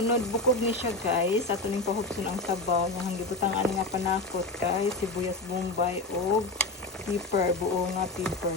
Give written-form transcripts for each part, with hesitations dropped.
Unod bukog ni siya guys. Ato ning pahugson ang sabaw. Yang gibutang ani nga panakot guys. Sibuyas bombay o pepper. Buo nga pepper.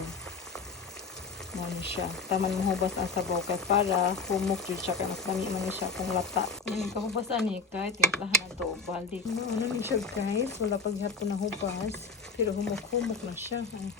Yan siya. Taman mahubas ang sabaw kay para humok yun siya. Kaya mas dami man siya kung lata. Yan yung kahubasan ni kay timplahan na to. Balik. Ano ni siya guys. Wala paghihat ko na hubas. Pero humok-humok na siya. Ay.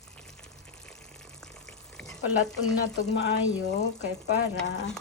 Palaton na itong maayo. Kay para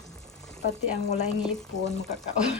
pati ang walay ngipon makakaon.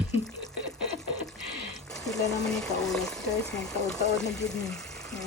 Sila naman yung kaulas guys. Nagtaod-taod na dyan niya.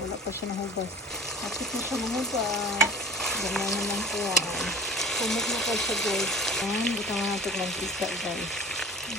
Wala pa siya nahubas. Kapit na siya mahubas. Ganyan naman po. Pumok na po siya guys. And ito nga natin ng pizza guys.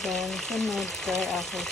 Then sunod kay ahos.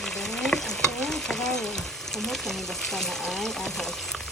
And then ito karawo. Pumok na basta na ay ahos.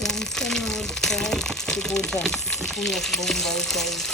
Then sunod kay sibuyas. Sibuyas bombay guys.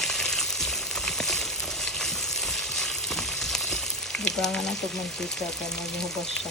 Bukangan ang mantika kaya maghubas siya.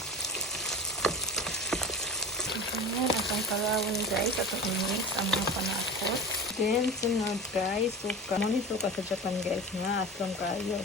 Ayan, atong karawin guys. Atong init ang mga panakot. Then, sunod guys, suka. Muna suka sa Japan guys nga. Aslong kayo.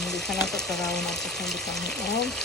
Hindi ka na ito karawin natin. Hindi ka ng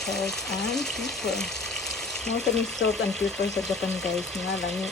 salt and pepper. Mga kaming salt and pepper sa Japan guys nga. Lami.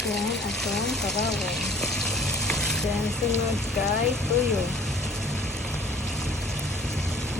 Then, atong karawin. Then, sunod guys, tuyo.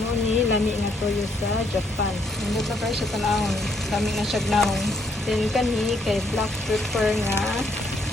Nuni, lami nga toyo sa Japan. Hindi pa kayo siya tanahon. Lami nga siya gnahon. Then kani, kay black pepper nga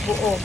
buo.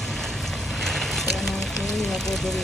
Kaya natin, nabudol.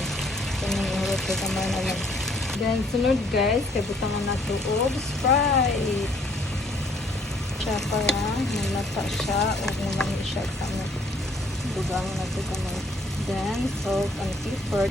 Kani, ihurot ko kamay na lang. Then, sunod guys, kay butangan na ito og Sprite. Siya para, nalata siya o nalami siya sa mga dugang na ito kamay. Then, salt and pepper.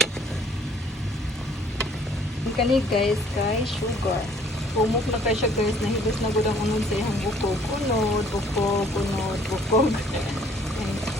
Kani guys kay sugar. Pumok na kay siya guys, nahigos na gud ang unod sa ihang bukog. Unod, bukog, unod, bukog.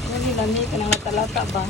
Nani lami kanang lata-lata ba?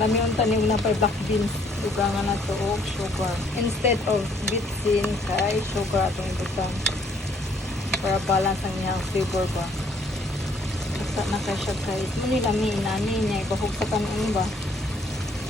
Lami unta ni na pay black beans. Dugangan na to og sugar. Instead of bitsin kay sugar atong ibutang. Para balance ang iyang flavor ba. Basta na kay siya guys. Muni lami inani niya ibahog sa kanon ba.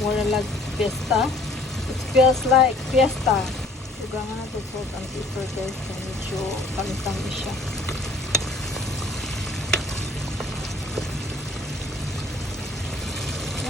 Wala lag pesta. It feels like fiesta. Tugangan na ito salt and pepper guys. Medyo tamis-tamis siya.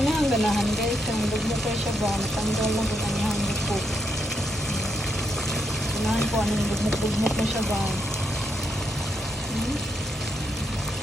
Ano ang ganahan guys? Ang dugmo kayo siya ba? Natanggal lang kung anihang lupog. Ganahan ko anong dugmok-dugmok na siya ba?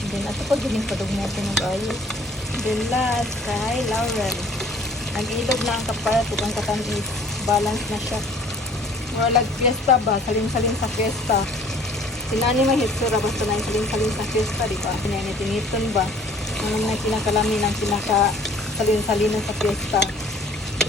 Then ato pa giling padugmok ng ayos. Then last kay laurel. Nag-ilog na ang kapal at ang katamis. Balance na siya. Walag fiesta ba? Salim-salim sa fiesta. Sinani may hitsura basta na salim-salim sa fiesta, di ba? Pinanitiniton ba? Ano na pinakalamin ang pinaka-salim-salim sa fiesta.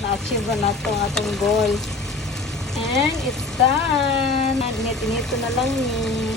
Na-achieve ba na ito ang atong goal. And it's done. Tinito na lang ni